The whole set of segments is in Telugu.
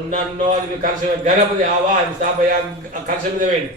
గృహన్నో అది కలశ గణపతి ఆవాహన స్థాపయామి కలశం మీద వేయండి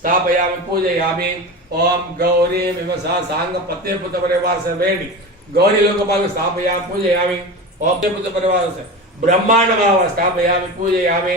స్థాపయామి పూజయామి ఓం గౌరీ విమసా సాంగ పత్యపుత పరివాస వేయండి గౌరీ లోకపాల స్థాపయామి పూజయామి ఓం పత్యపుత పరివాస బ్రహ్మాండ భావ స్థాపయామి పూజయామి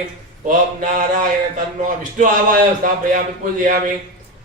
ఓం నారాయణ తన్నో విష్ణు ఆవాయ స్థాపయామి పూజయామి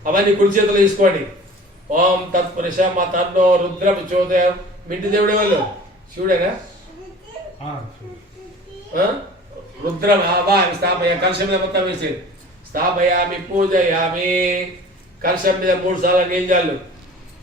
అవన్నీ కుడి చేతులు తీసుకోండి ఓం తత్పురుష మా తన్నో రుద్ర ప్రచోదయ మింటి దేవుడే వాళ్ళు శివుడేనా రుద్ర ఆవాయ స్థాపయ కలశం మీద మొత్తం వేసి స్థాపయామి పూజయామి కలశం మీద 3 సార్లు నీళ్ళు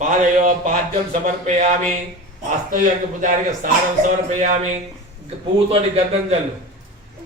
పాదయో పాద్యం సమర్పయామి హస్తయోగి పుజారికి స్నానం సమర్పయామి పువ్వుతోటి గంధం జల్లు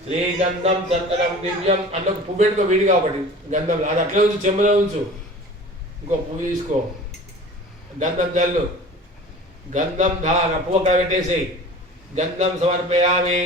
శ్రీగంధం చందనం దివ్యం అన్న పువ్వు పెట్టుకో వీడిగా ఒకటి గంధం అది అట్లే ఉంచు చెంబులో ఉంచు ఇంకో పువ్వు తీసుకో గంధం జల్లు గంధం పువ్వు అక్కడ పెట్టేసి గంధం సమర్పయామి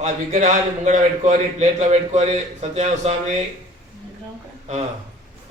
ఆ విగ్రహాన్ని ముంగడ పెట్టుకొని ప్లేట్లో పెట్టుకొని సత్యనారాయణ స్వామి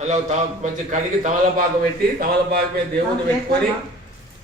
అలా మంచి కడిగి తమలపాకు పెట్టి తమలపాకు మీద దేవుడిని పెట్టుకొని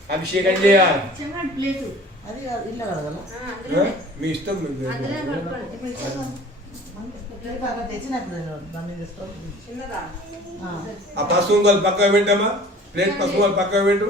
అభిషేకం చేయాలి మీ ఇష్టం ఆ పసుపు వాళ్ళు పక్కన పెట్టమ్మా ప్లేట్ పసుపు వాళ్ళు పక్కన పెట్టు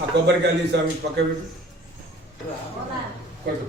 ఆ కొబ్బరికాయలు తీసి పక్కన పెట్టు కొట్టు